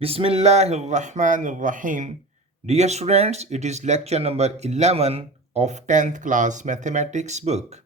Bismillahirrahmanirrahim. Dear students, it is lecture number 11 of 10th class mathematics book.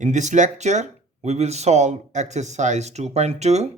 In this lecture, we will solve exercise 2.2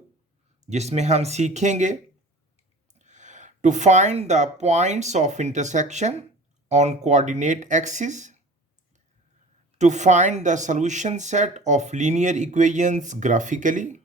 जिसमें हम सीखेंगे to find the points of intersection on coordinate axis, to find the solution set of linear equations graphically,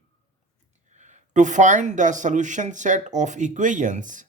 to find the solution set of equations.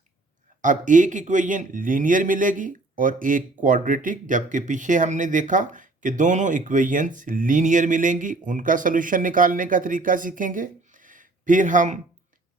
अब एक equation linear मिलेगी और एक quadratic, जबकि पीछे हमने देखा कि दोनों इक्वेशंस लीनियर मिलेंगी। उनका सलूशन निकालने का तरीका सीखेंगे। फिर हम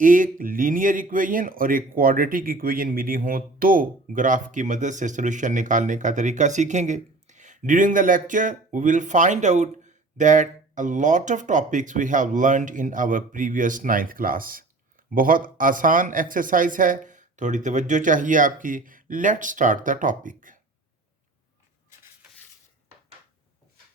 एक लीनियर इक्वेशन और एक क्वाड्रेटिक इक्वेशन मिली हो तो ग्राफ की मदद से सलूशन निकालने का तरीका सीखेंगे। During the lecture we will find out that a lot of topics we have learned in our previous 9th class. बहुत आसान एक्सरसाइज है, थोड़ी तवज्जो चाहिए आपकी। Let's start the topic.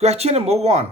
Question number 1,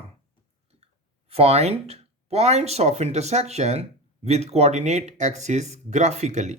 find points of intersection with coordinate axis graphically.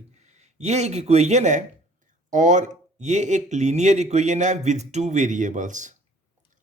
ये एक equation है और ये एक लीनियर इक्वेशन है विद टू वेरिएबल्स।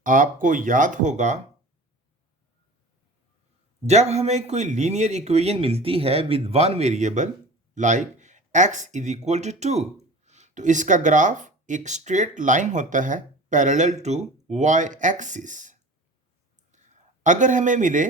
आपको याद होगा जब हमें कोई लीनियर इक्वेशन मिलती है with one variable like x is equal to 2, तो इसका ग्राफ एक स्ट्रेट लाइन होता है पैरेलल टू y एक्सिस। अगर हमें मिले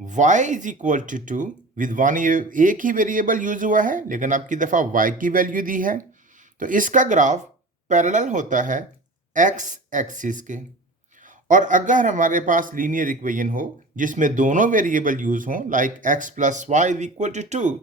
y is equal to 2 with one, एक ही वेरिएबल यूज हुआ है लेकिन अब की दफा y की वैल्यू दी है, तो इसका ग्राफ पैरेलल होता है x एक्सिस के। और अगर हमारे पास लीनियर इक्वेशन हो जिसमें दोनों वेरिएबल यूज हों like x plus y is equal to 2,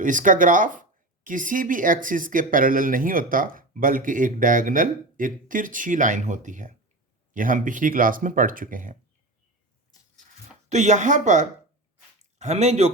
तो इसका ग्राफ किसी भी एक्सिस के पैरेलल नहीं होता बल्कि एक डायगोनल, एक तिरछी लाइन होती है। यह हम पिछली क्लास में पढ़ चुके हैं। तो यहां पर हमें जो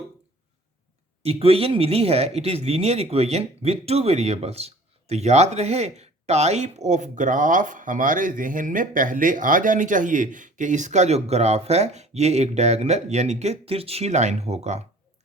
इक्वेशन मिली है it is linear equation with two variables. तो याद रहे टाइप ऑफ ग्राफ हमारे जहन में पहले आ जानी चाहिए कि इसका जो ग्राफ है ये एक डायगोनल यानी कि तिरछी लाइन होगा,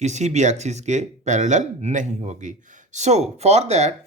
किसी भी एक्सिस के पैरेलल नहीं होगी। सो फॉर दैट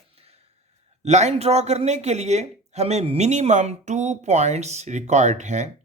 लाइन ड्रॉ करने के लिए हमें मिनिमम 2 पॉइंट्स रिक्वायर्ड हैं।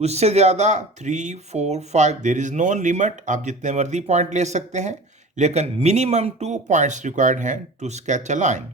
उससे ज़्यादा 3, 4, 5 देयर इज़ नो लिमिट, आप जितने मर्जी पॉइंट ले सकते हैं, लेकिन मिनिमम 2 पॉइंट्स रिक्वायर्ड हैं टू स्केच अ लाइन।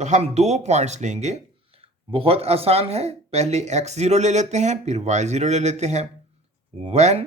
तो हम 2 पॉइंट्स लेंगे, बहुत आसान है। पहले x0 ले लेते हैं, फिर y0 ले लेते हैं। When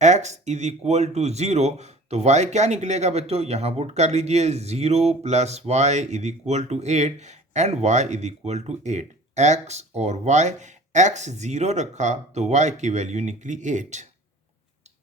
x is equal to 0, तो y क्या निकलेगा बच्चों, यहां पुट कर लीजिए 0 plus y is equal to 8 and y is equal to 8। x और y, x 0 रखा तो y की वैल्यू निकली 8।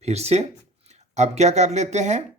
फिर से अब क्या कर लेते हैं,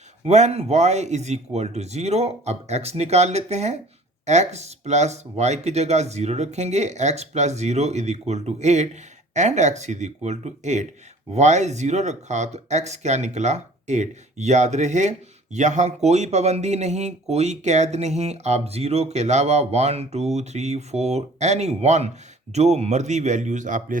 when y is equal to 0, अब x निकाल लेते हैं। x प्लस वाई की जगह 0 रखेंगे, x plus 0 is equal to 8 and x is equal to 8। y 0 रखा तो x क्या निकला 8। याद रहे यहाँ कोई पाबंदी नहीं, कोई कैद नहीं, आप 0 के अलावा 1, 2, 3, 4 एनी वन जो मर्जी वैल्यूज़ आप ले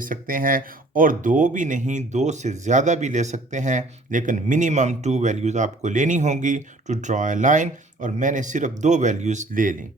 सकते हैं, और 2 भी नहीं 2 से ज़्यादा भी ले सकते हैं, लेकिन मिनिमम 2 वैल्यूज़ आपको लेनी होंगी टू ड्रॉ ए लाइन, और मैंने सिर्फ 2 वैल्यूज़ ले ली।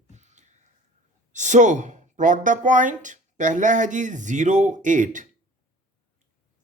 सो प्लॉट द पॉइंट। पहला है जी 0, 8,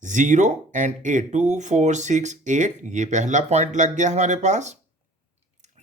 0 एंड 8, 2, 4, 6, 8, ये पहला पॉइंट लग गया हमारे पास।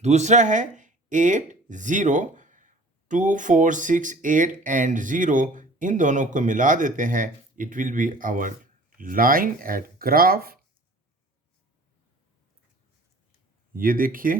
दूसरा है 8, 0, 2, 4, 6, 8 एंड 0, इन दोनों को मिला देते हैं, it will be our linear graph. ये देखिए,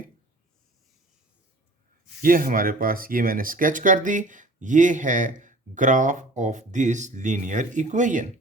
ये हमारे पास, ये मैंने स्केच कर दी, ये है graph of this linear equation.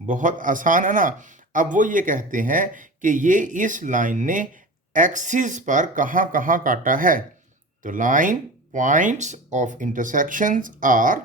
बहुत आसान है ना। अब वो ये कहते हैं कि ये इस लाइन ने एक्सिस पर कहां कहां काटा है। तो line points of intersections are,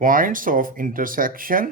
points of intersection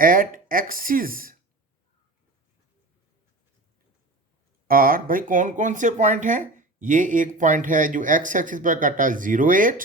at axis are, भाई कौन कौन से पॉइंट हैं, ये एक पॉइंट है जो एक्स एक्सिस पर काटा 0, 8,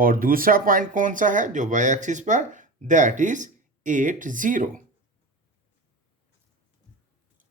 और दूसरा पॉइंट कौन सा है जो y एक्सिस पर, दैट इज 8 0।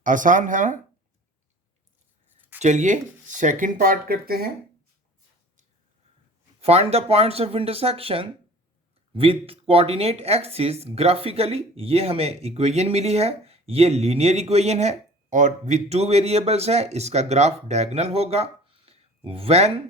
आसान है ना? चलिए सेकंड पार्ट करते हैं। Find the points of intersection with coordinate axis graphically. ये हमें इक्वेशन मिली है, ये लीनियर इक्वेशन है और विथ टू वेरिएबल्स है, इसका ग्राफ डायगोनल होगा। When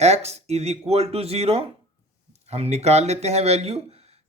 x is equal to 0, हम निकाल लेते हैं value,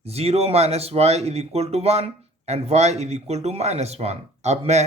0 minus y is equal to 1 and y is equal to -1। अब मैं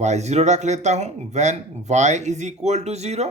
y0 रख लेता हूं। When y is equal to 0,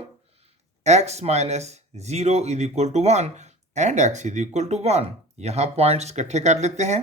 x minus 0 is equal to 1 and x is equal to 1। यहां पॉइंट्स इकट्ठे कर लेते हैं।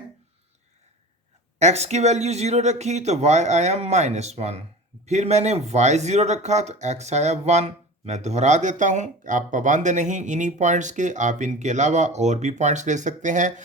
x की वैल्यू 0 रखी तो y आया -1, फिर मैंने y0 रखा तो x आया 1। मैं दोहरा देता हूं, आप पाबंद नहीं इन्हीं पॉइंट्स के, आप इनके अलावा और भी पॉइंट्स ले सकते हैं।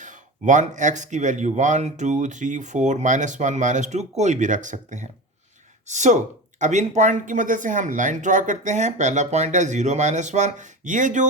1x की वैल्यू 1 2 3 4 -1 -2 कोई भी रख सकते हैं। अब इन पॉइंट की मदद से हम लाइन ड्रॉ करते हैं। पहला पॉइंट है 0 -1। ये जो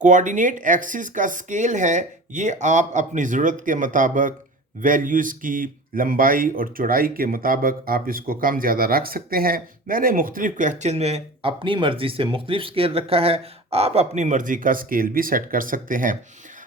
कोऑर्डिनेट एक्सिस का स्केल है, ये आप अपनी ज़रूरत के मुताबिक वैल्यूज़ की लंबाई और चौड़ाई के मुताबिक आप इसको कम ज़्यादा रख सकते हैं। मैंने मुख्तलिफ क्वेश्चन में अपनी मर्ज़ी से मुख्तलिफ स्केल रखा है, आप अपनी मर्ज़ी का स्केल भी सेट कर सकते हैं।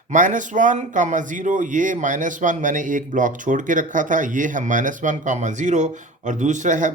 -1, 0, ये -1 मैंने एक ब्लॉक छोड़ के रखा था, ये है -1, 0 और दूसरा है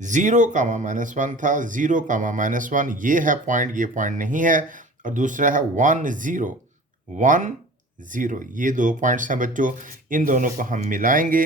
0, -1 था, 0, -1 ये है पॉइंट, ये पॉइंट नहीं है। और दूसरा है 1 0 1 0, ये दो पॉइंट्स हैं बच्चों, इन दोनों को हम मिलाएंगे।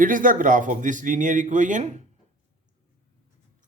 It is the graph of this linear equation.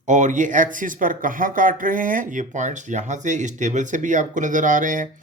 और ये एक्सिस पर कहाँ काट रहे हैं, ये पॉइंट्स यहां से इस टेबल से भी आपको नजर आ रहे हैं।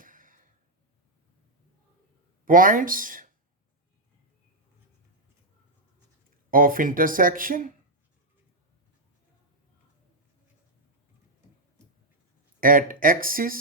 Points of intersection at axis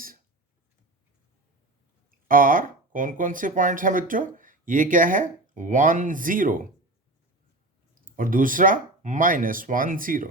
are, कौन कौन से पॉइंट्स हैं बच्चों? ये क्या है, 1 0 और दूसरा -1 0,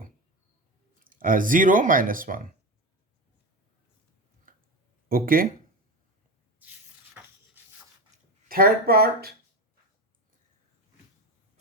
0 -1। Okay, third part,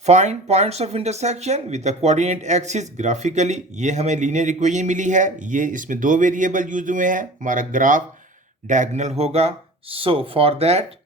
find points of intersection with the coordinate axis graphically. ये हमें लीनियर इक्वेशन मिली है, ये इसमें दो वेरिएबल यूज हुए हैं, हमारा ग्राफ डायगोनल होगा। So for that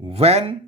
when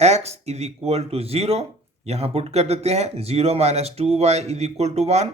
x is equal to 0, यहां पुट कर देते हैं, 0 - 2y is equal to 1,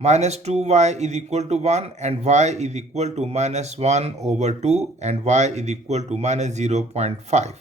-2y is equal to 1 and y is equal to -1/2 and y is equal to -0.5।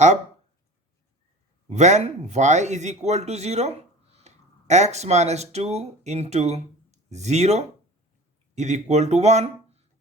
अब when y is equal to 0, x minus 2 into 0 is equal to 1,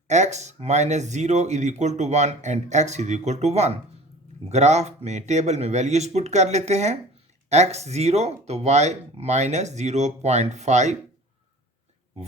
x minus 0 is equal to 1 and x is equal to 1। Graph में table में values put कर लेते हैं, x 0 तो y minus 0.5,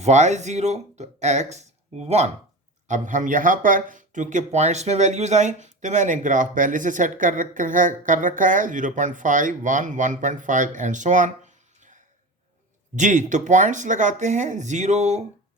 y 0 तो x 1। अब हम यहाँ पर चूंकि पॉइंट्स में वैल्यूज आई तो मैंने ग्राफ पहले से सेट कर रखा है 0.5 1 1.5 एंड सो ऑन। जी, तो पॉइंट्स लगाते हैं, 0,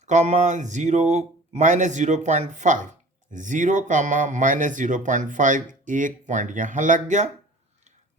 0 -0.5, 0, -0.5, एक पॉइंट यहाँ लग गया।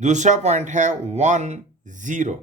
दूसरा पॉइंट है 1 0,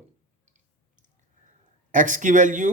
x की वैल्यू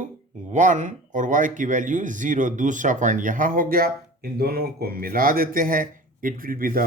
1 और y की वैल्यू 0, दूसरा पॉइंट यहां हो गया। इन दोनों को मिला देते हैं, it will be the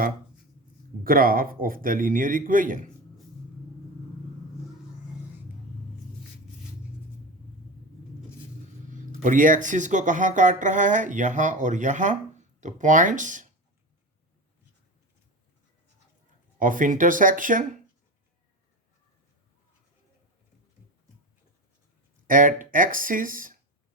graph of the linear equation. और ये एक्सिस को कहां काट रहा है, यहां और यहां। तो points of intersection at axis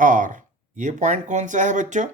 are, ये पॉइंट कौन सा है बच्चों,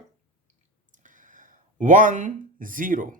1 0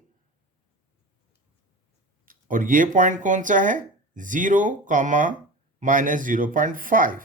और ये पॉइंट कौन सा है, 0, -0.5।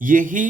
यही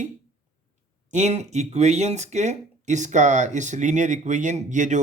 इन इक्वेशंस के इस लीनियर इक्वेशन, ये जो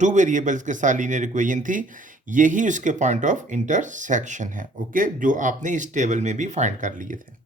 टू वेरिएबल्स के साथ लीनियर इक्वेशन थी, यही उसके पॉइंट ऑफ इंटरसेक्शन है। ओके, जो आपने इस टेबल में भी फाइंड कर लिए थे।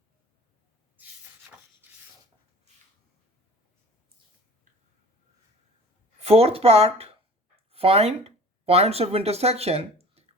Fourth part, find points of intersection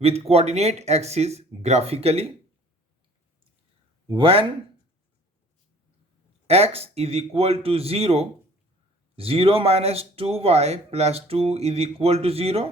with coordinate axes graphically. When x is equal to 0, 0 minus 2y plus 2 is equal to 0,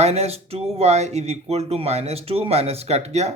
minus 2y is equal to minus 2, minus cut गया,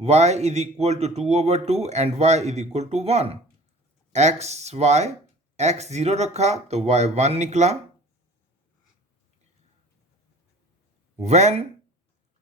y is equal to 2 over 2 and y is equal to 1. x y, x 0 रखा तो y 1 निकला। When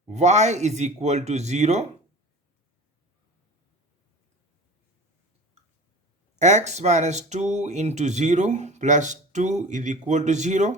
y is equal to 0, x minus 2 into 0 plus 2 is equal to 0,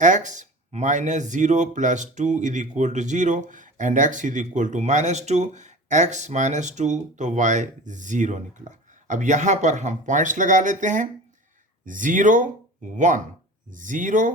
x minus 0 plus 2 is equal to 0 and x is equal to minus 2, x minus 2 तो y 0 निकला। अब यहां पर हम points लगा लेते हैं, 0 1, 0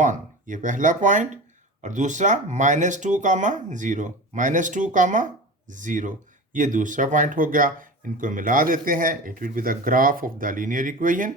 1, ये पहला पॉइंट, और दूसरा -2 कामा 0, -2 कामा 0, ये दूसरा पॉइंट हो गया। इनको मिला देते हैं, it will be the graph of the linear equation.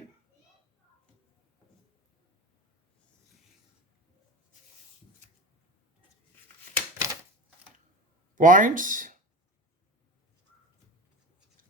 Points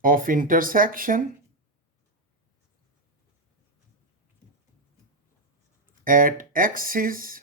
of intersection at axis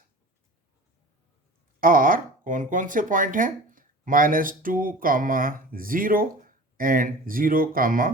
are, कौन कौन से पॉइंट हैं? -2 कामा 0 एंड 0 कामा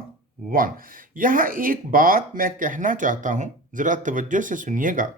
1। यहां एक बात मैं कहना चाहता हूं, जरा तवज्जो से सुनिएगा।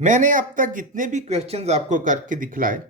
मैंने अब तक जितने भी क्वेश्चंस आपको करके दिखलाए,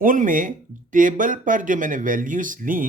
उनमें टेबल पर जो मैंने वैल्यूज ली,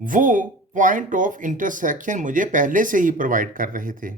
वो पॉइंट ऑफ इंटरसेक्शन मुझे पहले से ही प्रोवाइड कर रहे थे,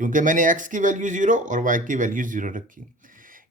क्योंकि मैंने x की वैल्यू 0 और y की वैल्यू 0 रखी।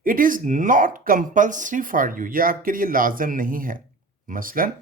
It is not compulsory for you, ये आपके लिए लाजम नहीं है। मसलन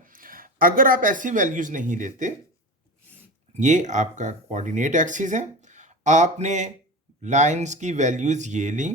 अगर आप ऐसी वैल्यूज नहीं लेते, ये आपका कोऑर्डिनेट एक्सिस है, आपने लाइंस की वैल्यूज ये ली,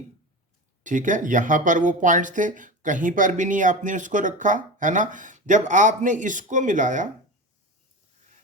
ठीक है, यहां पर वो पॉइंट्स थे, कहीं पर भी नहीं आपने उसको रखा, है ना। जब आपने इसको मिलाया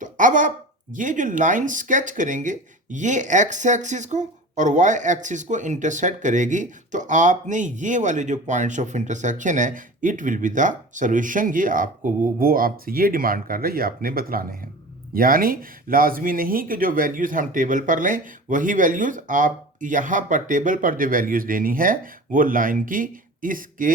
तो अब आप ये जो लाइन स्केच करेंगे, ये एक्स एक्सिस को और वाई एक्सिस को इंटरसेक्ट करेगी, तो आपने ये वाले जो पॉइंट्स ऑफ इंटरसेक्शन है, it will be the solution. ये आपको वो आपसे ये डिमांड कर रहे हैं, ये आपने बतलाने हैं। यानी लाजमी नहीं कि जो वैल्यूज हम टेबल पर लें, वही वैल्यूज आप यहाँ पर टेबल पर जो वैल्यूज लेनी है, वो लाइन की इसके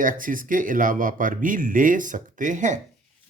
एक्सिस के अलावा पर भी ले सकते हैं।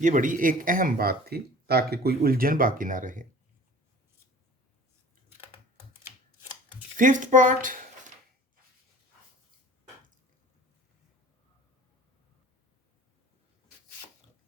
ये बड़ी एक अहम बात थी, ताकि कोई उलझन बाकी ना रहे। Fifth part,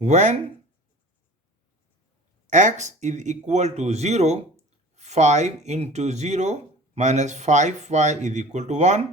when x is equal to 0, 5 into 0 minus 5y is equal to 1,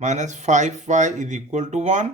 minus 5y is equal to 1,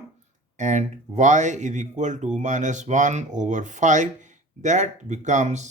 and y is equal to minus 1 over 5, that becomes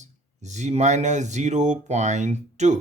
minus 0.2।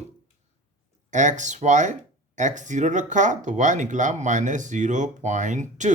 x y, x 0 रखा तो y निकला minus 0.2।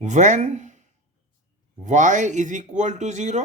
When y is equal to 0,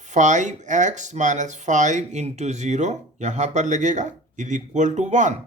5x minus 5 into 0 यहां पर लगेगा, is equal to 1।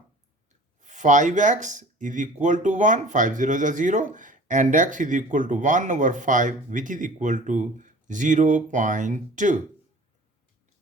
5x is equal to 1, 5 0 is 0, and x is equal to 1 over 5, which is equal to 0.2।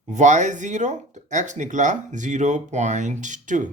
y 0 तो x निकला 0.2।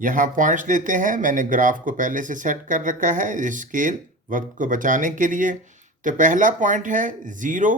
यहाँ points लेते हैं, मैंने ग्राफ को पहले से सेट कर रखा है स्केल वक्त को बचाने के लिए। तो पहला पॉइंट है 0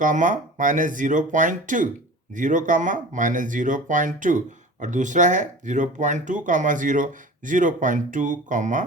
कामा माइनस 0.2, 0 कामा माइनस 0.2, और दूसरा है 0.2 कामा 0, 0.2 कामा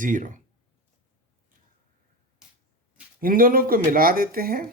0। इन दोनों को मिला देते हैं,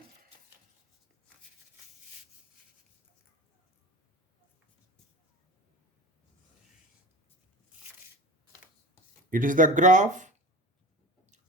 it is the graph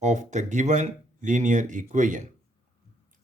of the given linear equation,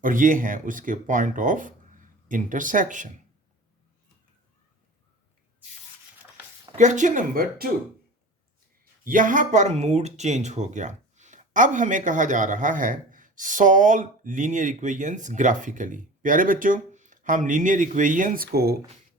और ये हैं उसके point of intersection. Question number 2, यहां पर मूड चेंज हो गया। अब हमें कहा जा रहा है सॉल्व लीनियर इक्वेशंस ग्राफिकली। प्यारे बच्चों, हम लीनियर इक्वेशंस को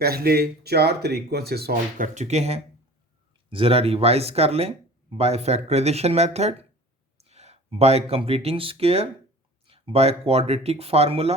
पहले 4 तरीकों से सॉल्व कर चुके हैं। ज़रा रिवाइज कर लें। By factorization method, by completing square, by quadratic formula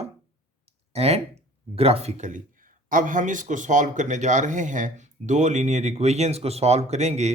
and graphically. अब हम इसको सॉल्व करने जा रहे हैं, 2 लीनियर इक्वेशंस को सॉल्व करेंगे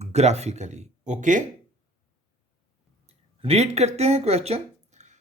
ग्राफिकली। ओके, रीड करते हैं question.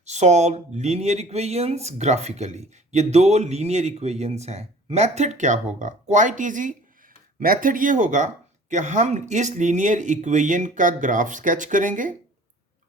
Solve linear equations graphically. ये 2 लीनियर इक्वेशंस हैं। मेथड क्या होगा? Quite easy. मेथड ये होगा कि हम इस लीनियर इक्वेशन का ग्राफ स्केच करेंगे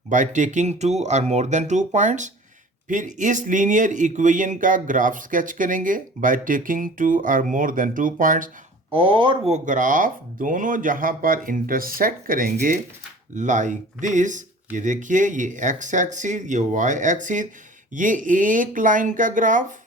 बाय टेकिंग 2 और मोर देन 2 पॉइंट्स। फिर इस लीनियर इक्वेशन का ग्राफ स्केच करेंगे बाय टेकिंग 2 और मोर देन 2 पॉइंट्स, और वो ग्राफ दोनों जहां पर इंटरसेक्ट करेंगे लाइक दिस। ये देखिए, ये एक्स एक्सिस, ये वाई एक्सिस, ये एक लाइन का ग्राफ,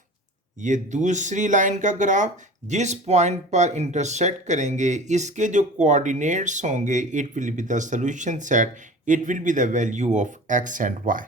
ये दूसरी लाइन का ग्राफ। जिस पॉइंट पर इंटरसेक्ट करेंगे इसके जो कोऑर्डिनेट्स होंगे, it will be the solution set, it will be the value of x and y.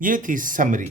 ये थी समरी।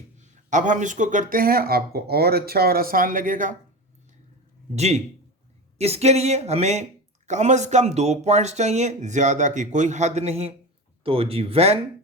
अब हम इसको करते हैं, आपको और अच्छा और आसान लगेगा जी। इसके लिए हमें कम से कम 2 पॉइंट्स चाहिए, ज्यादा की कोई हद नहीं। तो जी, when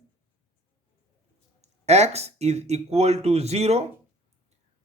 x is equal to 0,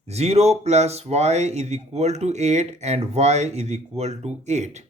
0 plus y is equal to 8 and y is equal to 8।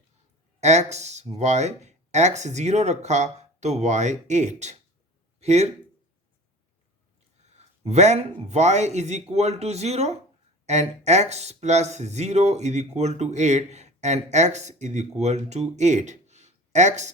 x y, x 0 रखा तो y 8। फिर when y is equal to 0 and x plus 0 is equal to 8 and x is equal to 8, x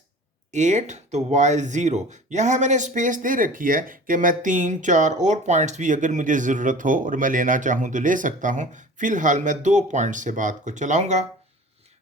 8 तो y 0। यहाँ मैंने space दे रखी है कि मैं 3 4 और पॉइंट्स भी अगर मुझे ज़रूरत हो और मैं लेना चाहूँ तो ले सकता हूँ। फिलहाल मैं 2 पॉइंट्स से बात को चलाऊंगा,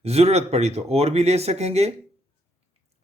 ज़रूरत पड़ी तो और भी ले सकेंगे।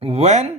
when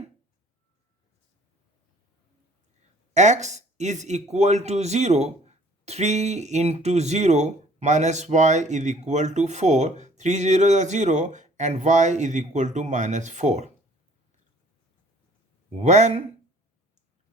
x is equal to 0, 3 into 0 minus y is equal to 4, 3 0 is 0 and y is equal to minus 4. When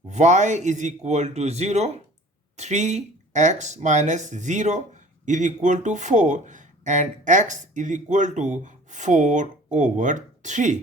y is equal to 0, 3x minus 0 is equal to 4 and x is equal to 4 over 3.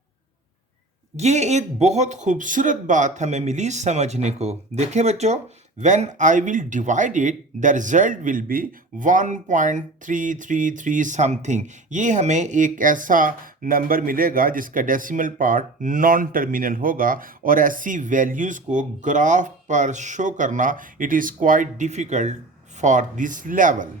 ये एक बहुत खूबसूरत बात हमें मिली समझने को। देखें बच्चों, when I will divide it, the result will be 1.333 something। ये हमें एक ऐसा नंबर मिलेगा जिसका डेसिमल पार्ट नॉन टर्मिनल होगा, और ऐसी वैल्यूज़ को ग्राफ पर शो करना it is quite difficult for this level.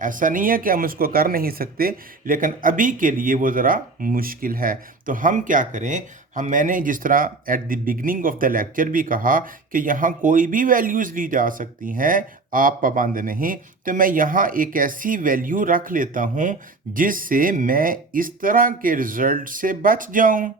ऐसा नहीं है कि हम उसको कर नहीं सकते, लेकिन अभी के लिए वो ज़रा मुश्किल है। तो हम क्या करें, मैंने जिस तरह at the beginning of the lecture भी कहा कि यहाँ कोई भी वैल्यूज़ ली जा सकती हैं, आप पाबंद नहीं। तो मैं यहाँ एक ऐसी वैल्यू रख लेता हूँ जिससे मैं इस तरह के रिजल्ट से बच जाऊँ।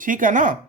ठीक है ना?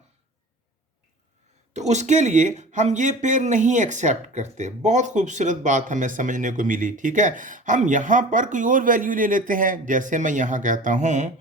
तो उसके लिए हम ये पेयर नहीं एक्सेप्ट करते। बहुत खूबसूरत बात हमें समझने को मिली। ठीक है, हम यहाँ पर कोई और वैल्यू ले लेते हैं। जैसे मैं यहाँ कहता हूँ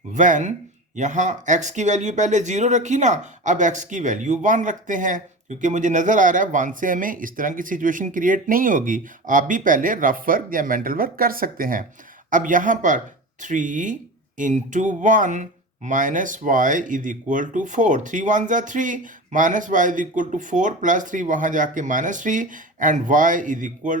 व्हेन, यहाँ x की वैल्यू पहले 0 रखी ना, अब x की वैल्यू 1 रखते हैं, क्योंकि मुझे नज़र आ रहा है 1 से हमें इस तरह की सिचुएशन क्रिएट नहीं होगी। आप भी पहले रफ वर्क या मेंटल वर्क कर सकते हैं। अब यहाँ पर 3 into 1 minus y is equal to 4, 3 1 जा 3, minus y is equal to 4 plus 3 वहाँ जाके -3 and y is equal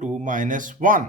to -1।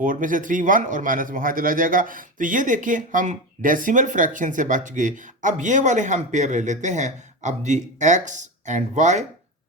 4 में से 3 1 और माइनस वहाँ चला जाएगा। तो ये देखिए, हम डेसिमल फ्रैक्शन से बच गए। अब ये वाले हम पेयर ले लेते हैं। अब जी x एंड y,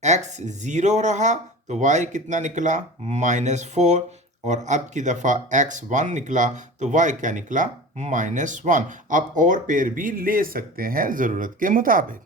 x 0 रहा तो y कितना निकला -4, और अब की दफ़ा x 1 निकला तो y क्या निकला -1। आप और पेयर भी ले सकते हैं ज़रूरत के मुताबिक।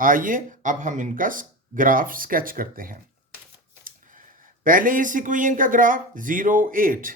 आइए अब हम इनका ग्राफ स्केच करते हैं। पहले इस इक्वेशन का ग्राफ 0 8,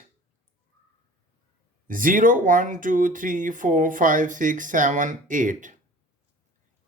0 1 2 3 4 5 6 7 8,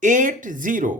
8 0,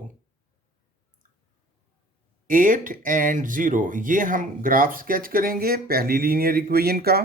8 एंड 0, ये हम ग्राफ स्केच करेंगे पहली लीनियर इक्वेशन का।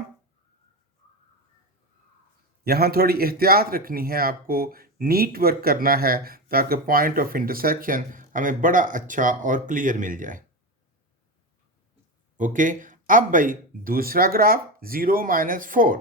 यहाँ थोड़ी एहतियात रखनी है, आपको नीट वर्क करना है ताकि पॉइंट ऑफ इंटरसेक्शन हमें बड़ा अच्छा और क्लियर मिल जाए। ओके, अब भाई दूसरा ग्राफ 0 - 4,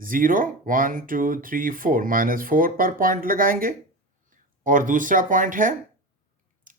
0 1 2 3 4 -4 पर पॉइंट लगाएंगे, और दूसरा पॉइंट है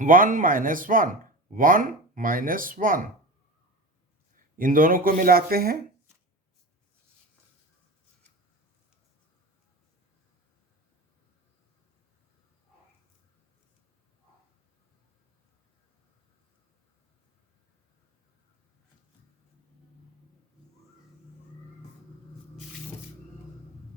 1 - 1, 1 - 1, इन दोनों को मिलाते हैं।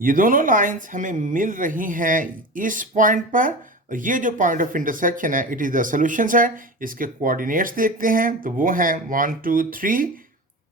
ये दोनों लाइंस हमें मिल रही हैं इस पॉइंट पर, और ये जो पॉइंट ऑफ इंटरसेक्शन है, it is the solution set. इसके कोऑर्डिनेट्स देखते हैं तो वो हैं 1 2 3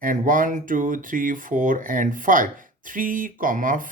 and 1 2 3 4 and 5, 3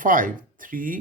5, 3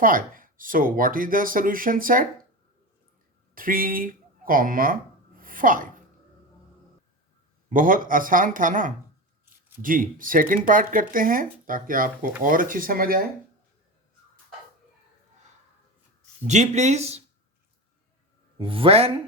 5। So what is the solution set? 3 5। बहुत आसान था ना जी। सेकंड पार्ट करते हैं ताकि आपको और अच्छी समझ आए। जी please. When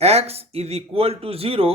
x is equal to 0,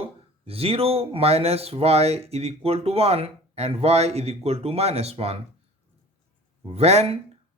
0 minus y is equal to 1 and y is equal to -1. When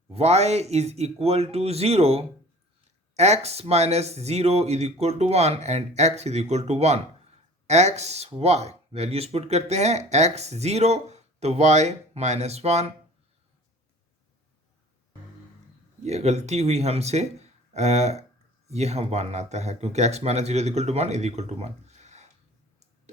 y is equal to 0, x minus 0 is equal to 1 and x is equal to 1. x, y values put करते हैं, x 0 तो y -1। ये गलती हुई हमसे, ये हम 1 आता है क्योंकि x - 0 is equal to 1 is equal to 1।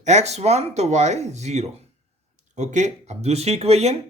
x 1 तो y 0। ओके, अब दूसरी इक्वेशन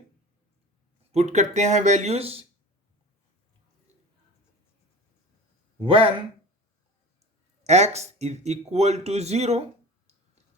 पुट करते हैं values. When x is equal to 0,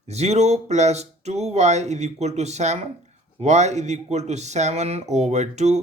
0 plus 2y is equal to 7, y is equal to 7 over 2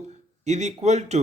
is equal to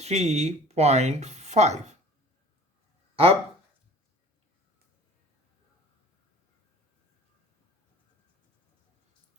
3.5. अब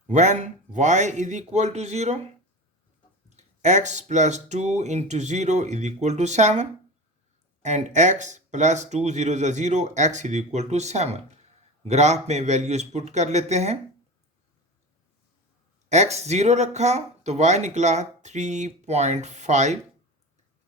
when y is equal to 0, x plus 2 into 0 is equal to 7 and x plus 2 0 is 0, x is equal to 7। Graph में values put कर लेते हैं। x 0 रखा तो y निकला 3.5,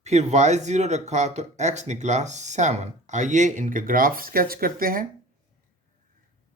फिर y 0 रखा तो x निकला 7। आइए इनके ग्राफ स्केच करते हैं।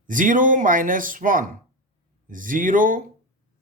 0 - 1, 0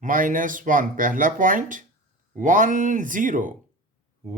-1 पहला पॉइंट, 1 0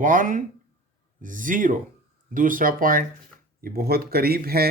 1 0 दूसरा पॉइंट। ये बहुत करीब है।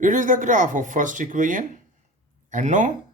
It is the graph of first equation and now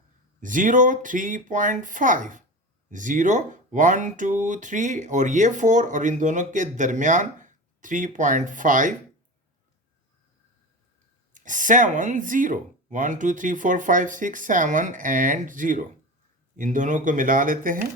0 3.5, 0 1 2 3 और ये 4 और इन दोनों के दरमियान 3.5, 7 0, 1 2 3 4 5 6 7 एंड 0, इन दोनों को मिला लेते हैं।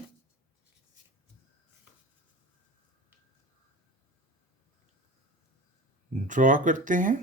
ड्रॉ करते हैं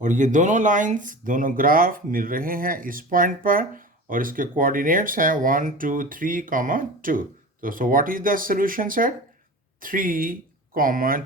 और ये दोनों लाइंस, दोनों ग्राफ मिल रहे हैं इस पॉइंट पर और इसके कोऑर्डिनेट्स हैं 1 2 3, 2। तो so what is the solution set? 3,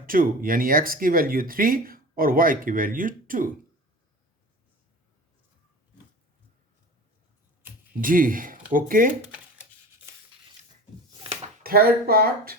2, यानी x की वैल्यू 3 और y की वैल्यू 2। जी okay. Third part,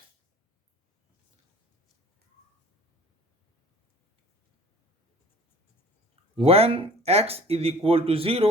when x is equal to 0,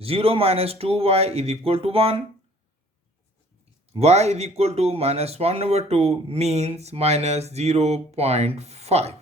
0 minus 2y is equal to 1, y is equal to -1 over 2 means minus 0.5.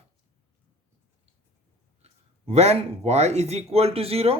When y is equal to 0,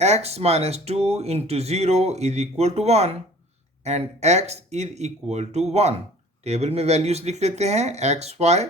x minus 2 into 0 is equal to 1 and x is equal to 1। Table में values लिख लेते हैं x y.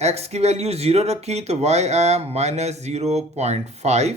X की value 0 रखी तो Y आया -0.5,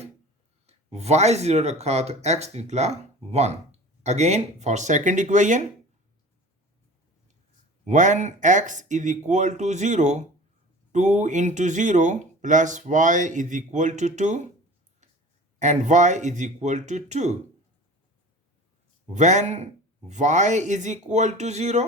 Y 0 रखा तो एक्स निकला 1। Again for second equation, when x is equal to 0, 2 into 0 plus y is equal to 2 and y is equal to 2. When y is equal to 0,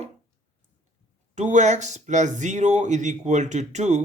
2x plus 0 is equal to 2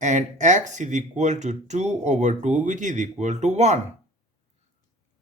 and x is equal to 2 over 2 which is equal to 1.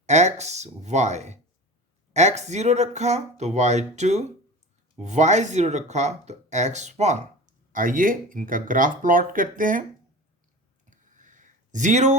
x, y. x 0 रखा तो y 2, y 0 रखा तो x 1। आइए इनका graph plot करते हैं। 0,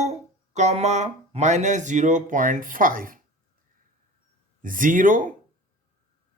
-0.5, 0,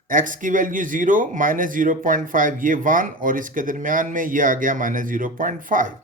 x की value 0, -0.5 ये 1 और इसके दरमियान में ये आ गया -0.5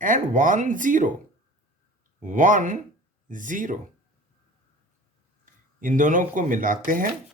एंड 1 0, 1 0। इन दोनों को मिलाते हैं।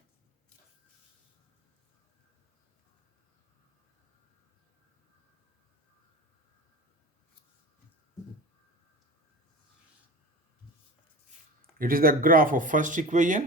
It is the graph of first equation.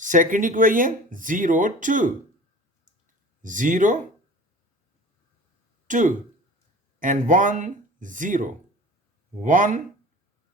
Second equation 0 2, 0 2 and 1 0, 1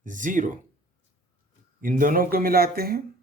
0। इन दोनों को मिलाते हैं।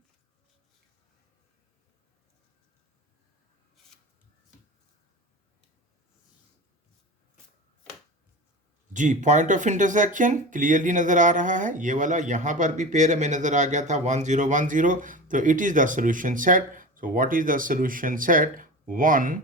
जी, पॉइंट ऑफ इंटरसेक्शन क्लियरली नजर आ रहा है। ये वाला यहां पर भी पेयर हमें नजर आ गया था 1 0 1 0, तो it is the solution set. So what is the solution set? 1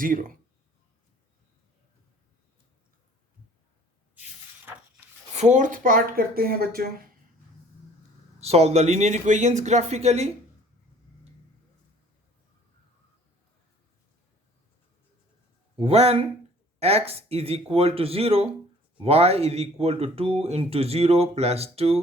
0। Fourth part करते हैं बच्चों। Solve the linear equations graphically. When x is equal to 0, y is equal to 2 into 0 plus 2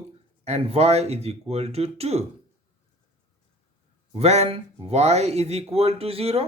and y is equal to 2. When y is equal to 0,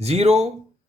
0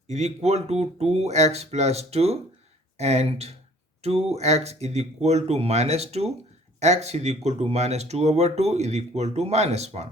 is equal to 2x plus 2 and 2x is equal to -2, x is equal to -2 over 2 is equal to -1.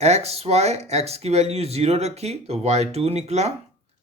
X y, x की value 0 रखी तो y2 निकला,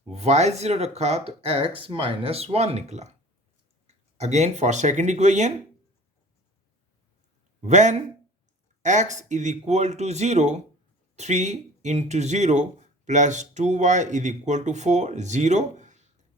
y 0 रखा तो x -1 निकला। Again for second equation, when x is equal to 0, 3 into 0 plus 2y is equal to 4, 0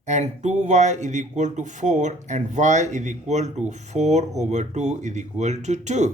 and 2y is equal to 4 and y is equal to 4 over 2 is equal to 2.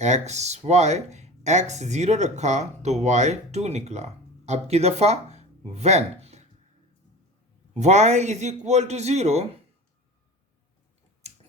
x y, x 0 रखा तो y 2 निकला। अब की दफा when y is equal to 0,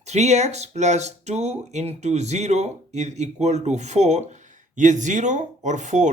3x plus 2 into 0 is equal to 4। ये 0 और 4,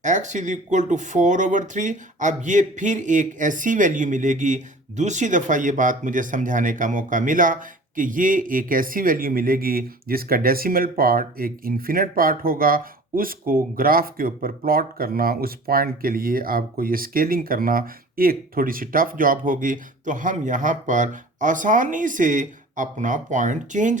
x is equal to 4 over 3। अब ये फिर एक ऐसी वैल्यू मिलेगी, दूसरी दफ़ा ये बात मुझे समझाने का मौका मिला कि ये एक ऐसी वैल्यू मिलेगी जिसका डेसिमल पार्ट एक इन्फिनिट पार्ट होगा। उसको ग्राफ के ऊपर प्लॉट करना, उस पॉइंट के लिए आपको ये स्केलिंग करना एक थोड़ी सी टफ जॉब होगी। तो हम यहाँ पर आसानी से अपना पॉइंट चेंज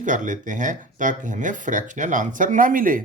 कर लेते हैं ताकि हमें फ्रैक्शनल आंसर ना मिले।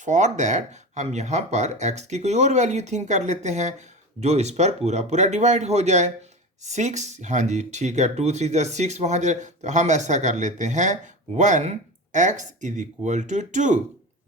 फॉर दैट हम यहाँ पर x की कोई और वैल्यू थिंक कर लेते हैं जो इस पर पूरा पूरा डिवाइड हो जाए। 6, हाँ जी ठीक है, 2 3 6 वहाँ जाए, तो हम ऐसा कर लेते हैं 1 x is equal to 2।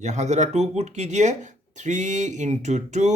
यहाँ ज़रा 2 पुट कीजिए, 3 into 2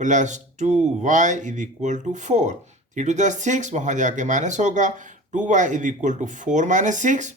plus 2y is equal to 4। 3 to the 6 वहाँ जाके माइनस होगा, 2y is equal to 4 minus 6,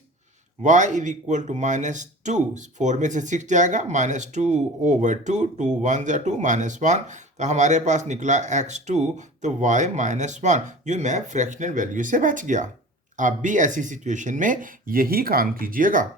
y is equal to -2, 4 में से 6 जाएगा, -2 over 2, 2 1 जा 2 -1, तो हमारे पास निकला x2 तो y -1। ये मैं फ्रैक्शनल वैल्यू से बच गया। आप भी ऐसी सिचुएशन में यही काम कीजिएगा।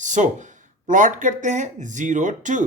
सो प्लॉट करते हैं 0 2,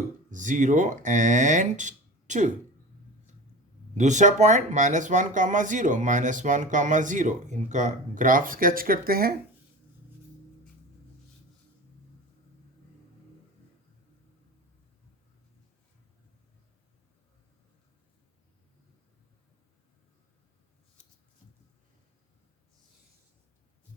0 and 2। दूसरा पॉइंट -1, 0, -1, 0। इनका ग्राफ स्केच करते हैं।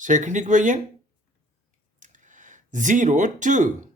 Second equation, 0, 2,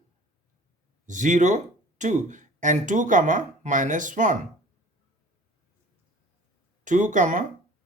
0, 2 and 2 comma minus 1, 2 comma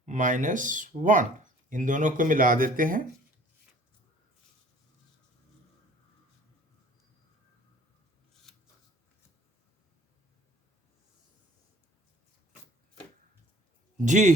minus 1, इन दोनों को मिला देते हैं। जी,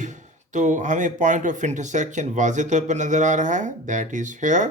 तो हमें पॉइंट ऑफ इंटरसेक्शन वाज़े तौर पर नजर आ रहा है, that is here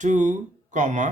2 comma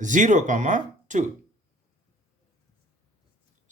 0 comma 2.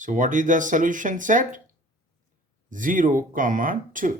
So what is the solution set? 0 comma 2.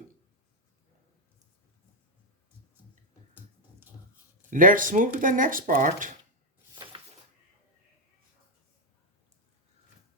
Let's move to the next part.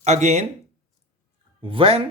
Again, when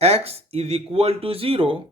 x is equal to 0,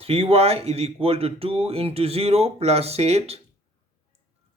3y is equal to 2 into 0 plus 8,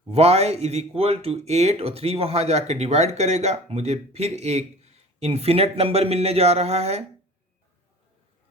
y is equal to 8 और 3 वहां जाके divide करेगा, मुझे फिर एक infinite number मिलने जा रहा है।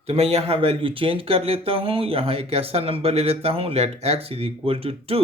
तो मैं यहाँ वैल्यू चेंज कर लेता हूँ, यहाँ एक ऐसा नंबर ले लेता हूँ, let x is equal to 2,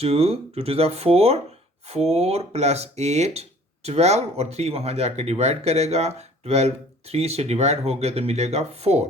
2 to the 4, 4 plus 8 12 और 3 वहां जाके डिवाइड करेगा, 12 3 से डिवाइड हो गया तो मिलेगा 4,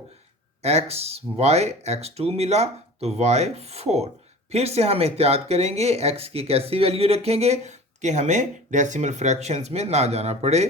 x2 मिला तो y 4। फिर से हम एहतियात करेंगे, x की कैसी वैल्यू रखेंगे कि हमें डेसिमल फ्रैक्शंस में ना जाना पड़े।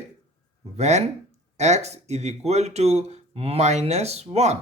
When x is equal to -1,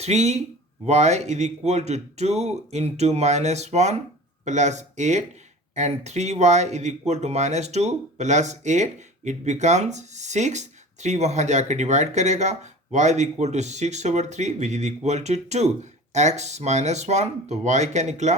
3y is equal to 2 into -1 plus 8 and 3y is equal to -2 plus 8, it becomes 6, 3 वहां जाके डिवाइड करेगा, y is equal to 6 over 3 which is equal to 2, x minus 1 तो y क्या निकला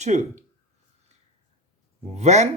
2। When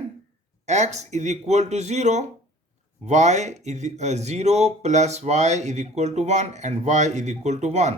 x is equal to 0, y is 0 plus y is equal to 1 and y is equal to 1.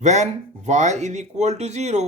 When y is equal to 0,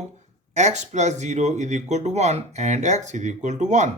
x plus 0 is equal to 1 and x is equal to 1.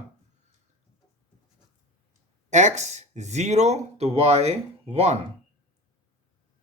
x 0 तो y 1,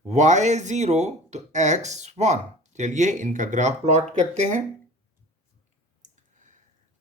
y 0 तो x 1। चलिए इनका graph plot करते हैं।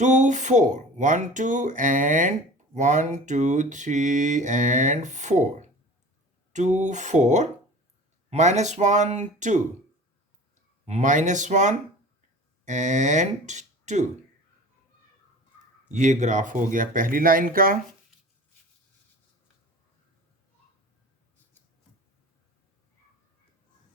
2 4 1 2 and 1 2 3 and 4, 2 4 -1 2 -1 and 2, ये graph हो गया पहली लाइन का।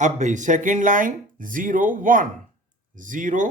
अब भाई सेकेंड लाइन 0 1 0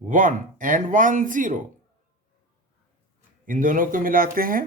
1 and 1 0, इन दोनों को मिलाते हैं।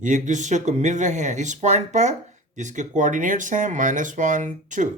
ये एक दूसरे को मिल रहे हैं इस पॉइंट पर जिसके कोऑर्डिनेट्स हैं -1 2।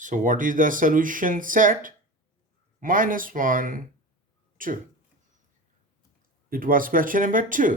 So what is the solution set? -1 2. It was question number 2.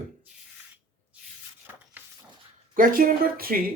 Question number 3,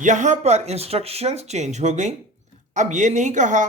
यहां पर इंस्ट्रक्शंस चेंज हो गई। अब ये नहीं कहा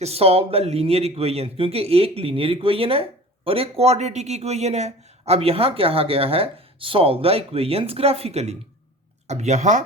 कि सॉल्व द लीनियर इक्वेशन, क्योंकि एक लीनियर इक्वेशन है और एक क्वाड्रेटिक इक्वेशन है। अब यहां कहा गया है सॉल्व द इक्वेशंस ग्राफिकली। अब यहां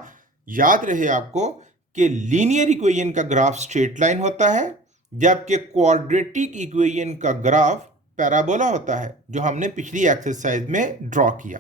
याद रहे आपको कि लीनियर इक्वेशन का ग्राफ स्ट्रेट लाइन होता है, जबकि क्वाड्रेटिक इक्वेशन का ग्राफ पैराबोला होता है, जो हमने पिछली एक्सरसाइज में ड्रॉ किया।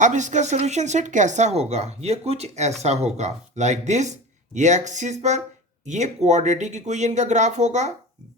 अब इसका सॉल्यूशन सेट कैसा होगा? ये कुछ ऐसा होगा, लाइक दिस। ये एक्सिस पर ये क्वाड्रेटिक इक्वेशन का ग्राफ होगा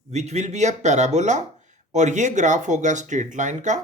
which will be a parabola, और ये ग्राफ होगा स्ट्रेट लाइन का।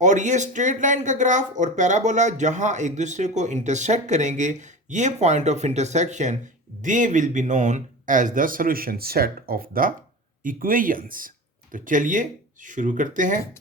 और ये स्ट्रेट लाइन का ग्राफ और पैराबोला जहां एक दूसरे को इंटरसेक्ट करेंगे, ये point of intersection, they will be known as the solution set of the equations. तो चलिए शुरू करते हैं।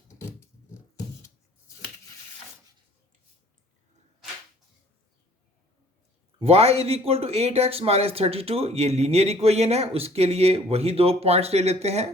y is equal to 8x minus 32, ये लीनियर इक्वेशन है, उसके लिए वही दो पॉइंट्स ले लेते हैं।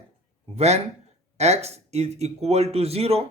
When x is equal to 0,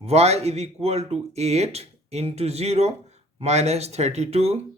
y is equal to 8 into 0 minus 32,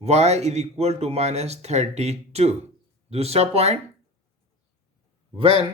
y is equal to minus 32. दूसरा point, when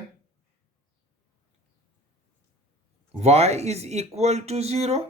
y is equal to 0,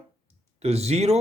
तो 0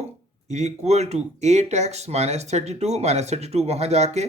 is equal to 8x minus 32, minus 32 वहां जाके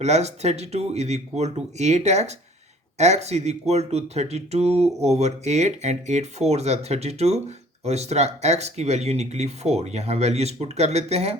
plus 32 is equal to 8x, x is equal to 32 over 8 and 8 4s are 32, और इस तरह x की value निकली 4। यहाँ वैल्यूज पुट कर लेते हैं।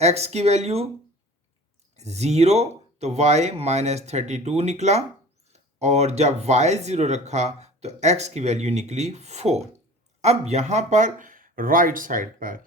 x की वैल्यू 0 तो y माइनस 32 निकला, और जब y 0 रखा तो x की वैल्यू निकली 4। अब यहाँ पर राइट साइड पर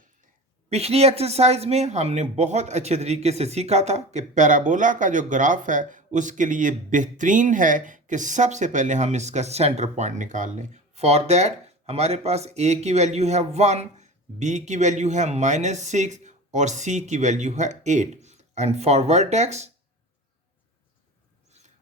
पिछली एक्सरसाइज में हमने बहुत अच्छे तरीके से सीखा था कि पैराबोला का जो ग्राफ है उसके लिए बेहतरीन है कि सबसे पहले हम इसका सेंटर पॉइंट निकाल लें। फॉर दैट हमारे पास a की वैल्यू है 1, b की वैल्यू है -6 और c की वैल्यू है 8। एंड फॉर वर्टेक्स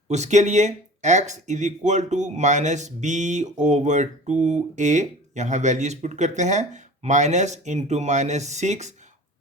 उसके लिए x is equal to minus b over 2a, यहाँ वैल्यूज पुट करते हैं, माइनस इंटू -6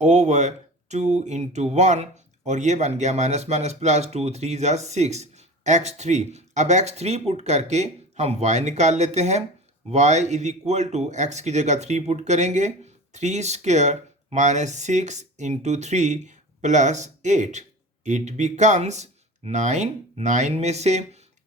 ओवर 2 इंटू 1, और ये बन गया माइनस माइनस प्लस 2 3 ज़ा 6 x3। अब x3 पुट करके हम y निकाल लेते हैं। y is equal to x की जगह 3 पुट करेंगे, 3 square minus 6 into 3 plus 8, it becomes 9। 9 में से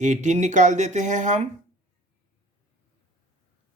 18 निकाल देते हैं हम,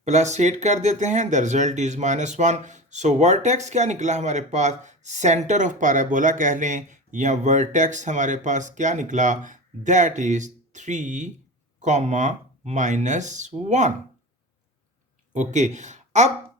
प्लस 8 कर देते हैं, the result is -1। So vertex क्या निकला हमारे पास, सेंटर ऑफ पैराबोला कह लें, या वर्टेक्स हमारे पास क्या निकला, दैट इज 3, -1। ओके, अब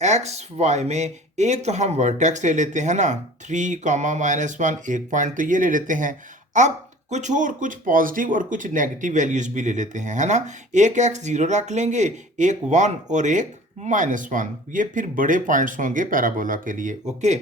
एक्स वाई में एक तो हम वर्टेक्स ले लेते हैं ना, 3, -1, एक पॉइंट तो ये ले लेते हैं। अब कुछ पॉजिटिव और कुछ नेगेटिव वैल्यूज भी ले लेते हैं, है ना। एक x 0 रख लेंगे, एक 1 और एक -1, ये फिर बड़े पॉइंट्स होंगे पैराबोला के लिए। ओके,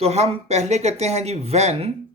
तो हम पहले करते हैं जी, when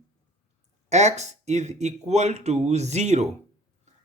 x is equal to 0।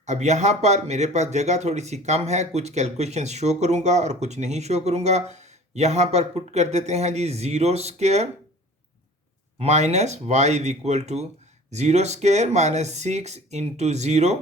अब यहाँ पर मेरे पास जगह थोड़ी सी कम है, कुछ कैलकुलेशन शो करूंगा और कुछ नहीं शो करूंगा। यहाँ पर पुट कर देते हैं जी, 0 square minus y is equal to 0 square minus 6 into 0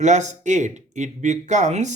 plus 8, it becomes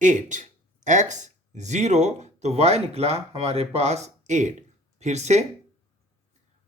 8। x 0 तो y निकला हमारे पास 8। फिर से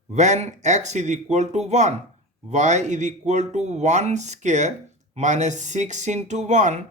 when x is equal to 1, y is equal to 1 square minus 6 into 1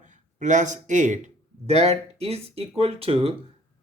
plus 8, that is equal to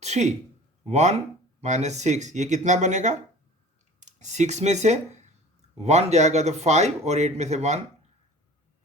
3। 1 minus 6, ये कितना बनेगा, 6 में से 1 जाएगा तो 5, और 8 में से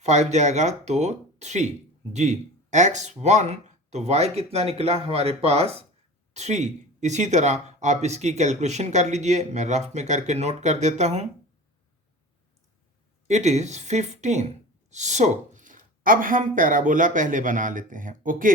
5 जाएगा तो 3। जी, x1 तो y कितना निकला हमारे पास, 3। इसी तरह आप इसकी कैलकुलेशन कर लीजिए, मैं रफ में करके नोट कर देता हूं, इट इज 15। सो अब हम पैराबोला पहले बना लेते हैं। ओके,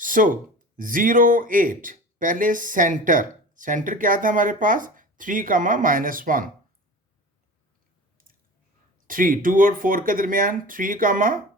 सो 0 8, पहले सेंटर क्या था हमारे पास, 3, -1, 3 2 और 4 के दरमियान 3,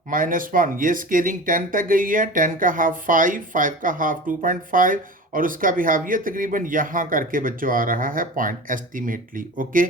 -1, ये स्केलिंग 10 तक गई है, 10 का हाफ 5, 5 का हाफ 2.5, और उसका भी हाफ ये तकरीबन यहाँ करके बच्चों आ रहा है पॉइंट एस्टिमेटली। ओके,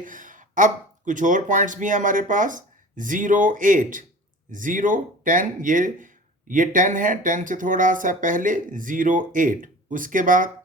अब कुछ और पॉइंट्स भी हैं हमारे पास, 0 8, 0 10, ये 10 है, 10 से थोड़ा सा पहले 0 8, उसके बाद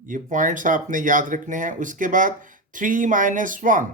ये पॉइंट्स आपने याद रखने हैं। उसके बाद 3 -1,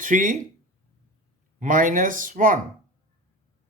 3 -1,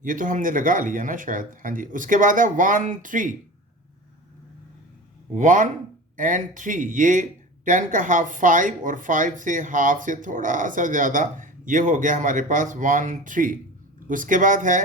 ये तो हमने लगा लिया ना शायद, हाँ जी। उसके बाद है 1 3, 1 एंड 3, ये 10 का हाफ 5, और 5 से हाफ से थोड़ा सा ज़्यादा, ये हो गया हमारे पास 1 3। उसके बाद है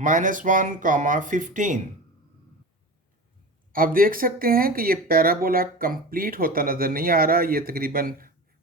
-1, 15। आप देख सकते हैं कि ये पैराबोला कंप्लीट होता नज़र नहीं आ रहा, ये तकरीबन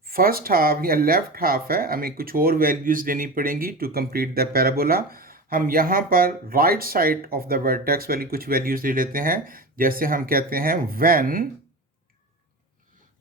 फर्स्ट हाफ या लेफ्ट हाफ है, हमें कुछ और वैल्यूज लेनी पड़ेंगी टू कंप्लीट द पैराबोला। हम यहाँ पर right side of the vertex वाली कुछ वैल्यूज ले लेते हैं, जैसे हम कहते हैं when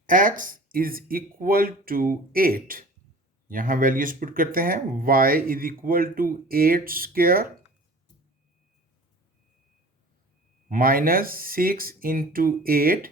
x is equal to 8, यहाँ वैल्यूज पुट करते हैं। y is equal to 8 square minus 6 into 8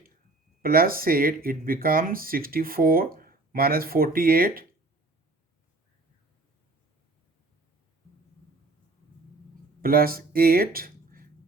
plus 8, it becomes 64 minus 48 plus 8,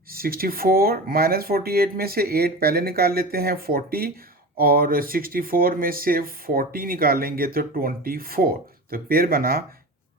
64 minus 48 में से 8 पहले निकाल लेते हैं 40, और 64 में से 40 निकालेंगे तो 24, तो फिर बना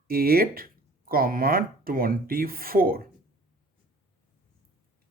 8, 24।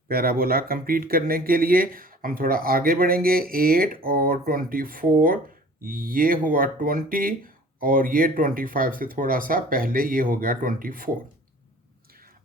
पैराबोला कंप्लीट करने के लिए हम थोड़ा आगे बढ़ेंगे। 8 और 24, ये हुआ 20, और ये 25 से थोड़ा सा पहले ये हो गया 24।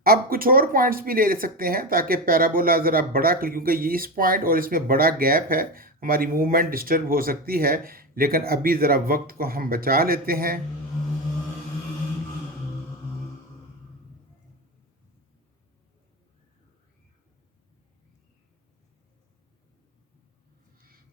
अब कुछ और पॉइंट्स भी ले सकते हैं ताकि पैराबोला ज़रा बड़ा, क्योंकि ये इस पॉइंट और इसमें बड़ा गैप है, हमारी मूवमेंट डिस्टर्ब हो सकती है। लेकिन अभी ज़रा वक्त को हम बचा लेते हैं।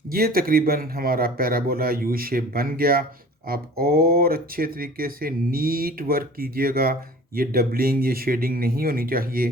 ये तकरीबन हमारा पैराबोला यू शेप बन गया। आप और अच्छे तरीके से नीट वर्क कीजिएगा। ये डबलिंग, ये शेडिंग नहीं होनी चाहिए,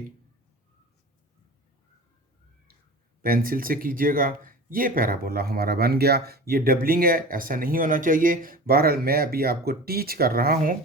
पेंसिल से कीजिएगा। ये पैराबोला हमारा बन गया। ये डबलिंग है, ऐसा नहीं होना चाहिए। बहरहाल मैं अभी आपको टीच कर रहा हूँ।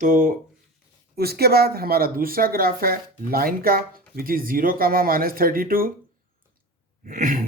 तो उसके बाद हमारा दूसरा ग्राफ है लाइन का, विच इज़ 0, -32,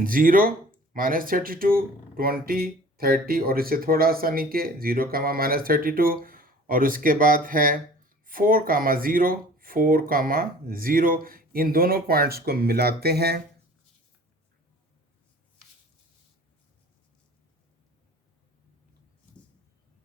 0, -32, 20, 30, और इससे थोड़ा सा नीचे 0, -32, और उसके बाद है 4, 0, 4, 0। इन दोनों पॉइंट्स को मिलाते हैं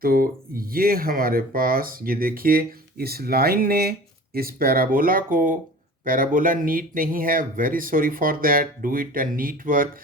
तो ये हमारे पास, ये देखिए इस लाइन ने इस पैराबोला नीट नहीं है, very sorry for that, do it a neat work.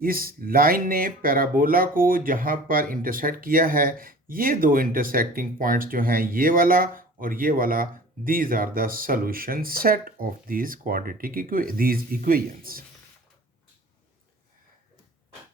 इस लाइन ने पैराबोला को जहाँ पर इंटरसेक्ट किया है, ये दो इंटरसेक्टिंग पॉइंट्स जो हैं, ये वाला और ये वाला, these are the solution set of these quadratic these equations.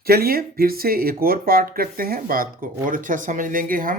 चलिए फिर से एक और पार्ट करते हैं, बात को और अच्छा समझ लेंगे हम।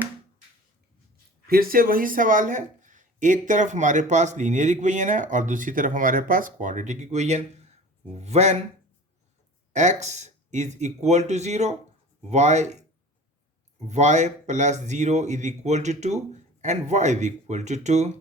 फिर से वही सवाल है, एक तरफ हमारे पास लीनियर इक्वेशन है और दूसरी तरफ हमारे पास quadratic equation. When x is equal to 0, y plus 0 is equal to 2 and y is equal to 2।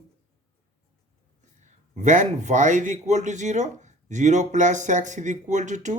When y is equal to 0, 0 plus x is equal to 2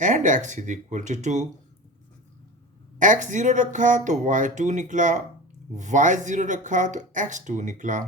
and x is equal to 2। x 0 रखा तो y 2 निकला, y 0 रखा तो x 2 निकला।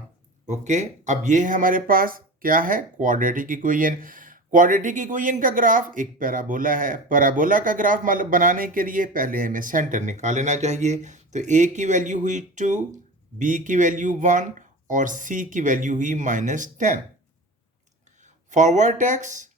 Okay, अब ये है हमारे पास क्या है, क्वाड्रेटिक इक्वेशन। क्वाड्रेटिक इक्वेशन का ग्राफ एक पैराबोला है। पैराबोला का ग्राफ बनाने के लिए पहले हमें सेंटर निकाल लेना चाहिए। तो a की वैल्यू हुई 2, b की वैल्यू 1 और c की वैल्यू हुई -10। For vertex,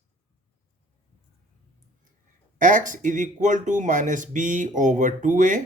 x is equal to -b over 2a,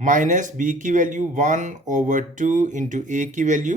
minus b की वैल्यू 1 over 2 into a की वैल्यू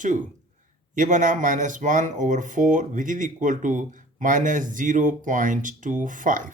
2। ये बना -1 over 4 which is equal to -0.25।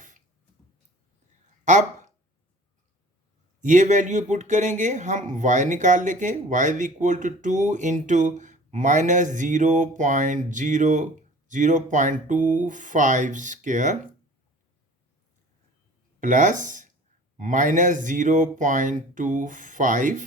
अब ये वैल्यू पुट करेंगे हम, y निकाल लेंगे, y is equal to 2 into -0.25 square plus -0.25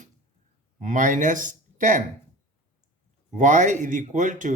-10। y is equal to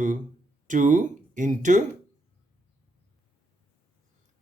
2 into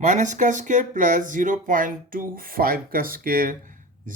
minus का स्क्वायर प्लस 0.25 का स्क्वायर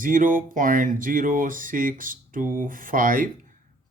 0.0625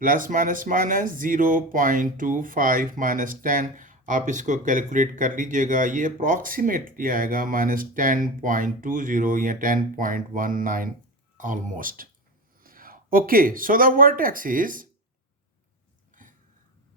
प्लस माइनस माइनस 0.25 -10। आप इसको कैलकुलेट कर लीजिएगा, ये अप्रॉक्सीमेटली आएगा -10.20 या 10.19 almost. Okay, so the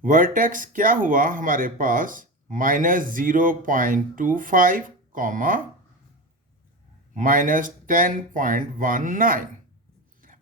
vertex क्या हुआ हमारे पास, -0.25 -10.19।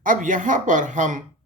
अब यहां पर हम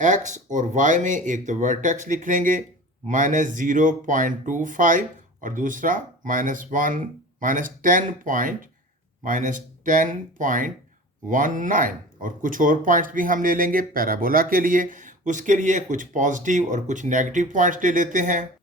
x और y में एक तो वर्टेक्स लिख लेंगे -0.25 और दूसरा -10.19 19 और कुछ और पॉइंट्स भी हम ले लेंगे पैराबोला के लिए। उसके लिए कुछ पॉजिटिव और कुछ नेगेटिव पॉइंट्स ले लेते हैं।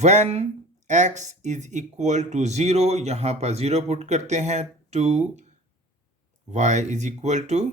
When x is equal to 0, यहाँ पर 0 पुट करते हैं, to y is equal to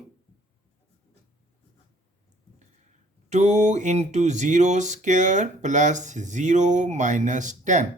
2 into 0 square plus 0 minus 10.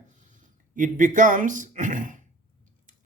It becomes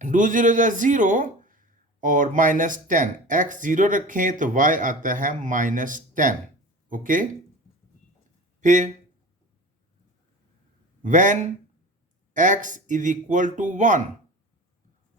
2 0 is 0 और माइनस 10, x 0 रखें तो y आता है -10। ओके, फिर when x is equal to 1,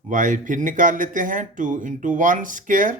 y फिर निकाल लेते हैं, 2 into 1 square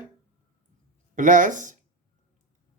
plus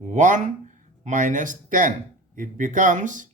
1 minus 10, it becomes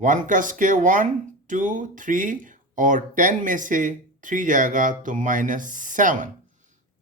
1 का स्क्वायर 1 2 3 और 10 में से 3 जाएगा तो -7।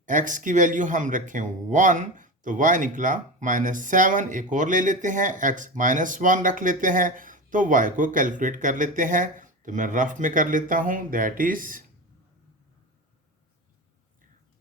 x की वैल्यू हम रखें 1 तो y निकला -7। एक और ले लेते हैं, x -1 रख लेते हैं तो y को कैलकुलेट कर लेते हैं। तो मैं रफ में कर लेता हूं, दैट इज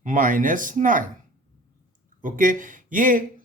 -9। ओके, ये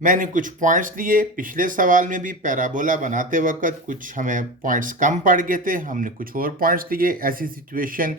मैंने कुछ पॉइंट्स लिए। पिछले सवाल में भी पैराबोला बनाते वक्त कुछ हमें पॉइंट्स कम पड़ गए थे, हमने कुछ और पॉइंट्स लिए। ऐसी सिचुएशन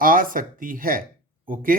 आ सकती है। Okay,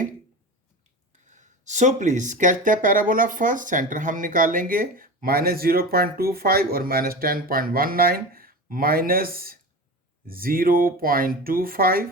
so please sketch the parabola first. Centre हम निकालेंगे, -0.25 और -10.19, -0.25,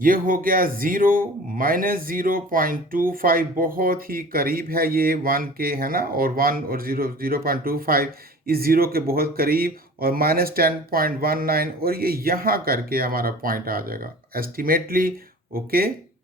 ये हो गया 0, -0.25 बहुत ही करीब है, ये 1 के है ना, और 1 और 0.25 इस 0 के बहुत करीब, और -10.19 और ये यहाँ करके हमारा पॉइंट आ जाएगा एस्टिमेटली। ओके,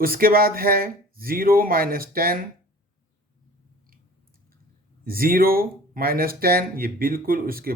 उसके बाद है 0 -10, 0 -10, ये बिल्कुल उसके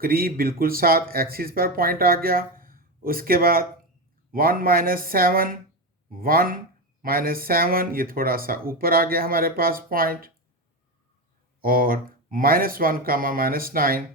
करीब, बिल्कुल साथ एक्सिस पर पॉइंट आ गया। उसके बाद 1 -7, 1 -7, ये थोड़ा सा ऊपर आ गया हमारे पास पॉइंट, और -1, -9,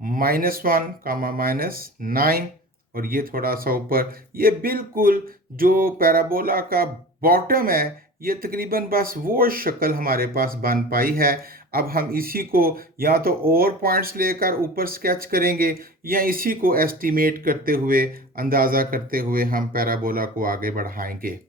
-1, -9, और ये थोड़ा सा ऊपर। ये बिल्कुल जो पैराबोला का बॉटम है, ये तकरीबन बस वो शक्ल हमारे पास बन पाई है। अब हम इसी को या तो और पॉइंट्स लेकर ऊपर स्केच करेंगे, या इसी को एस्टिमेट करते हुए, अंदाज़ा करते हुए हम पैराबोला को आगे बढ़ाएंगे।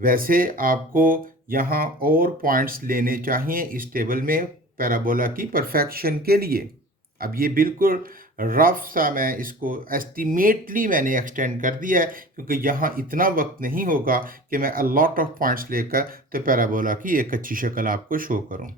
वैसे आपको यहाँ और पॉइंट्स लेने चाहिए इस टेबल में पैराबोला की परफेक्शन के लिए। अब ये बिल्कुल रफ सा मैं इसको एस्टिमेटली मैंने एक्सटेंड कर दिया है, क्योंकि यहाँ इतना वक्त नहीं होगा कि मैं अ लॉट ऑफ पॉइंट्स लेकर तो पैराबोला की एक अच्छी शक्ल आपको शो करूँ।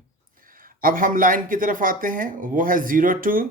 अब हम लाइन की तरफ आते हैं, वो है 0 to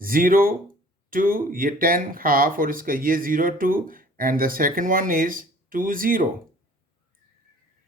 0 to ये 10 हाफ, और इसका ये 0 to, and the second one is 2 0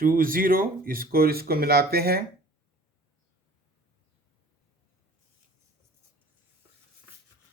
2 0, इसको मिलाते हैं।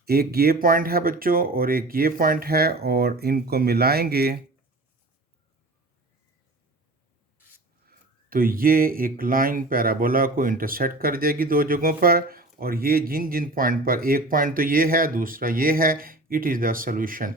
एक ये पॉइंट है बच्चों और एक ये पॉइंट है, और इनको मिलाएंगे तो ये एक लाइन पैराबोला को इंटरसेक्ट कर जाएगी दो जगहों पर। और ये जिन जिन पॉइंट पर, एक पॉइंट तो ये है, दूसरा ये है, it is the solution.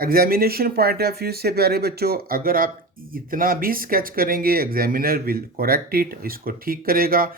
Examination point of view से प्यारे बच्चों, अगर आप इतना भी स्केच करेंगे, एग्जामिनर विल करेक्ट इट, इसको ठीक करेगा।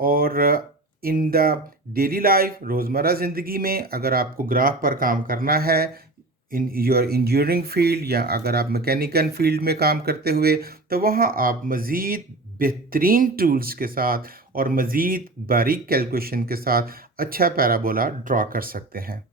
और इन द डेली लाइफ, रोज़मर्रा ज़िंदगी में अगर आपको ग्राफ पर काम करना है, इन योर इंजीनियरिंग फील्ड, या अगर आप मैकेनिकल फील्ड में काम करते हुए, तो वहाँ आप मज़ीद बेहतरीन टूल्स के साथ और मज़ीद बारीक कैलकुलेशन के साथ अच्छा पैराबोला ड्रॉ कर सकते हैं।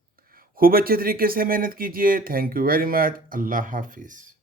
खूब अच्छे तरीके से मेहनत कीजिए। Thank you very much. अल्लाह हाफिज़।